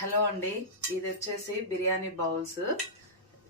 Hello అండి, ఇది వచ్చేసి బిర్యానీ బౌల్స్.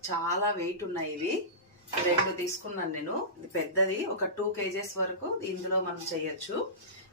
చాలా వెయిట్ ఉన్నాయి. ఇవి 2 తీసుకున్నాను నేను. ఇది పెద్దది, ఒక 2 kgs వరకు ఇందులో మనం చేయొచ్చు.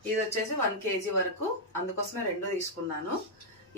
ఇది వచ్చేసి 1 kg వరకు, అందుకోసమే 2 తీసుకున్నాను.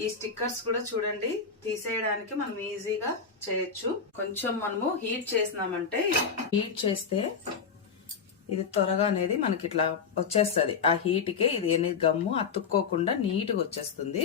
ఈ స్టిక్కర్స్ కూడా చూడండి, తీసేయడానికి మనం ఈజీగా చేయొచ్చు. కొంచెం మనము హీట్ చేసినామంటే, హీట్ చేస్తే ఇది త్వరగా అనేది మనకి ఇట్లా వచ్చేస్తుంది. ఆ హీట్కే ఇది అనేది గమ్ము అతుక్కోకుండా నీట్గా వచ్చేస్తుంది.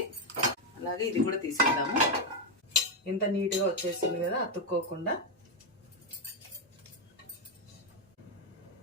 అలాగే ఇది కూడా తీసేద్దాము. ఇంత నీట్గా వచ్చేసింది కదా, అతుక్కోకుండా.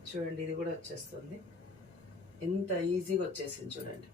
చూడండి, ఇది కూడా వచ్చేస్తుంది. ఎంత ఈజీగా వచ్చేసింది చూడండి.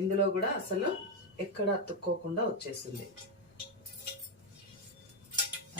ఇందులో కూడా అసలు ఎక్కడ అతుక్కోకుండా వచ్చేసింది.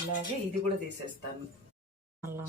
అలాగే ఇది కూడా తీసేస్తాను.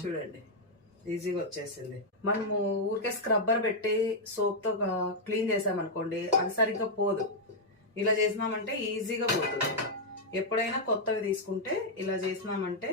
చూడండి, ఈజీగా వచ్చేసింది. మనము ఊరికే స్క్రబ్బర్ పెట్టి సోప్తో క్లీన్ చేసామనుకోండి, అది సరిగ్గా పోదు. ఇలా చేసినామంటే ఈజీగా పోతుంది. ఎప్పుడైనా కొత్తవి తీసుకుంటే ఇలా చేసినామంటే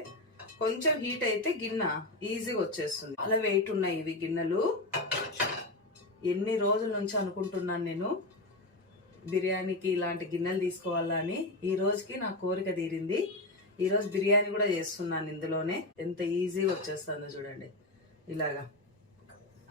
కొంచెం హీట్ అయితే గిన్నె ఈజీగా వచ్చేస్తుంది. అలా వెయిట్ ఉన్నాయి ఇవి గిన్నెలు. ఎన్ని రోజుల నుంచి అనుకుంటున్నాను నేను బిర్యానీకి ఇలాంటి గిన్నెలు తీసుకోవాలని. ఈ రోజుకి నా కోరిక తీరింది. ఈ రోజు బిర్యానీ కూడా చేస్తున్నాను ఇందులోనే. ఎంత ఈజీగా వచ్చేస్తుందో చూడండి. ఇలాగా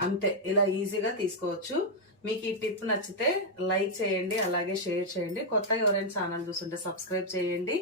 అంతే, ఇలా ఈజీగా తీసుకోవచ్చు. మీకు ఈ టిప్ నచ్చితే లైక్ చేయండి, అలాగే షేర్ చేయండి. కొత్తగా ఎవరైనా ఛానల్ చూస్తుంటే సబ్స్క్రైబ్ చేయండి.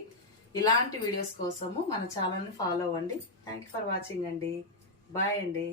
ఇలాంటి వీడియోస్ కోసము మన ఛానల్ని ఫాలో అవ్వండి. థ్యాంక్ యూ ఫర్ వాచింగ్ అండి. బాయ్ అండి.